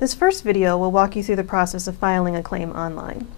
This first video will walk you through the process of filing a claim online.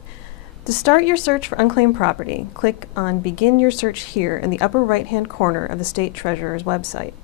To start your search for unclaimed property, click on Begin Your Search here in the upper right-hand corner of the State Treasurer's website.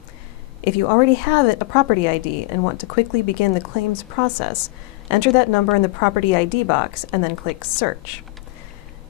If you already have a property ID and want to quickly begin the claims process, enter that number in the property ID box and then click Search.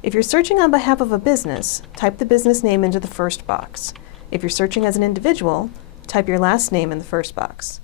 If you're searching on behalf of a business, type the business name into the first box. If you're searching as an individual, type your last name in the first box.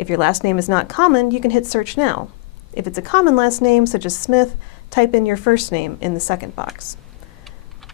If your last name is not common, you can hit Search Now. If it's a common last name, such as Smith, type in your first name in the second box.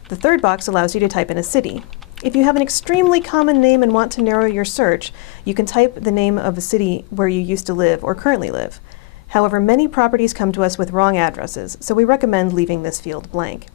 The third box allows you to type in a city. If you have an extremely common name and want to narrow your search, you can type the name of a city where you used to live or currently live. However, many properties come to us with wrong addresses, so we recommend leaving this field blank.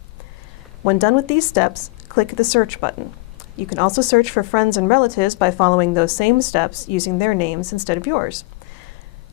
When done with these steps, click the Search button. You can also search for friends and relatives by following those same steps using their names instead of yours.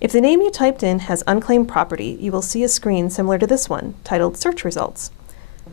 If the name you typed in has unclaimed property, you will see a screen similar to this one, titled Search Results.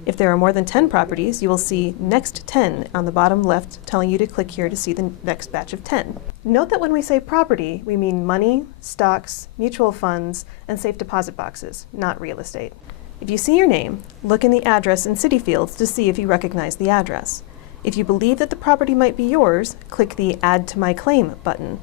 If there are more than 10 properties, you will see Next 10 on the bottom left, telling you to click here to see the next batch of 10. Note that when we say property, we mean money, stocks, mutual funds, and safe deposit boxes, not real estate. If you see your name, look in the address and city fields to see if you recognize the address. If you believe that the property might be yours, click the Add to My Claim button.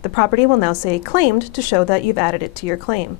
The property will now say Claimed to show that you've added it to your claim.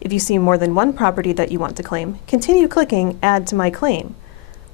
If you see more than one property that you want to claim, continue clicking Add to My Claim.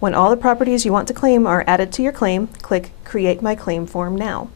When all the properties you want to claim are added to your claim, click Create My Claim Form now.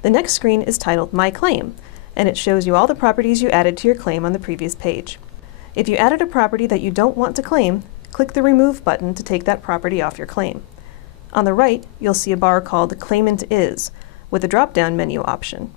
The next screen is titled My Claim, and it shows you all the properties you added to your claim on the previous page. If you added a property that you don't want to claim, click the Remove button to take that property off your claim. On the right, you'll see a bar called Claimant Is, with a drop-down menu option.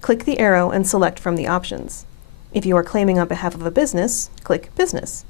Click the arrow and select from the options. If you are claiming on behalf of a business, click Business.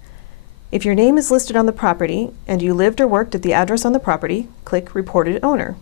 If your name is listed on the property and you lived or worked at the address on the property, click Reported Owner.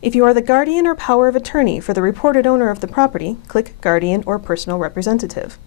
If you are the guardian or power of attorney for the reported owner of the property, click Guardian or Personal Representative.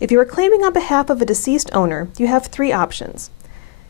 If you are claiming on behalf of a deceased owner, you have three options.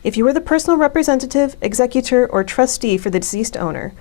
If you are the personal representative, executor, or trustee for the deceased owner,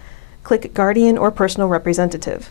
click Guardian or Personal Representative.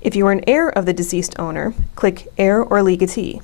If you are an heir of the deceased owner, click Heir or Legatee.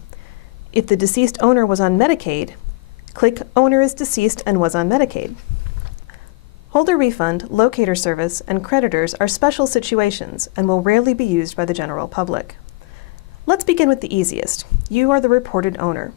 If the deceased owner was on Medicaid, click Owner is deceased and was on Medicaid. Holder refund, locator service, and creditors are special situations and will rarely be used by the general public. Let's begin with the easiest. You are the reported owner.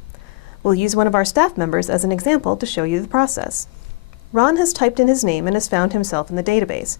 We'll use one of our staff members as an example to show you the process. Ron has typed in his name and has found himself in the database,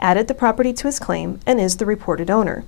added the property to his claim, and is the reported owner.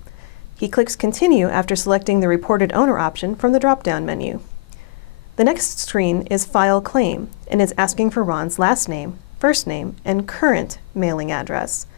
He clicks Continue after selecting the Reported Owner option from the drop-down menu. The next screen is File Claim and is asking for Ron's last name, first name, and current mailing address.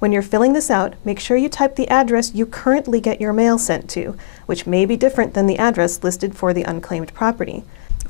When you're filling this out, make sure you type the address you currently get your mail sent to, which may be different than the address listed for the unclaimed property.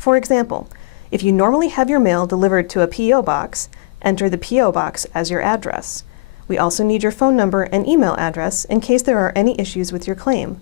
For example, if you normally have your mail delivered to a P.O. box, enter the P.O. box as your address. We also need your phone number and email address in case there are any issues with your claim.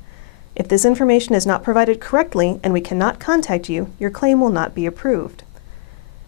If this information is not provided correctly and we cannot contact you, your claim will not be approved.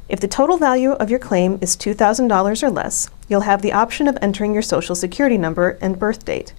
If the total value of your claim is $2,000 or less, you'll have the option of entering your Social Security number and birth date.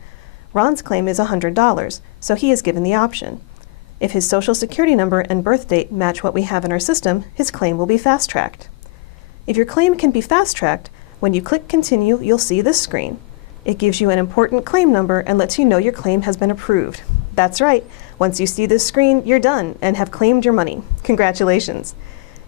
Ron's claim is $100, so he is given the option. If his Social Security number and birth date match what we have in our system, his claim will be fast-tracked. If your claim can be fast-tracked, when you click Continue, you'll see this screen. It gives you an important claim number and lets you know your claim has been approved. That's right, once you see this screen, you're done and have claimed your money. Congratulations.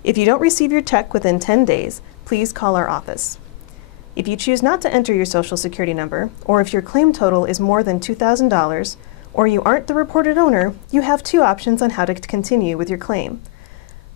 If you don't receive your check within 10 days, please call our office. If you choose not to enter your Social Security number, or if your claim total is more than $2,000, or you aren't the reported owner, you have two options on how to continue with your claim.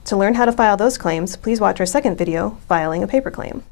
To learn how to file those claims, please watch our second video, Filing a Paper Claim.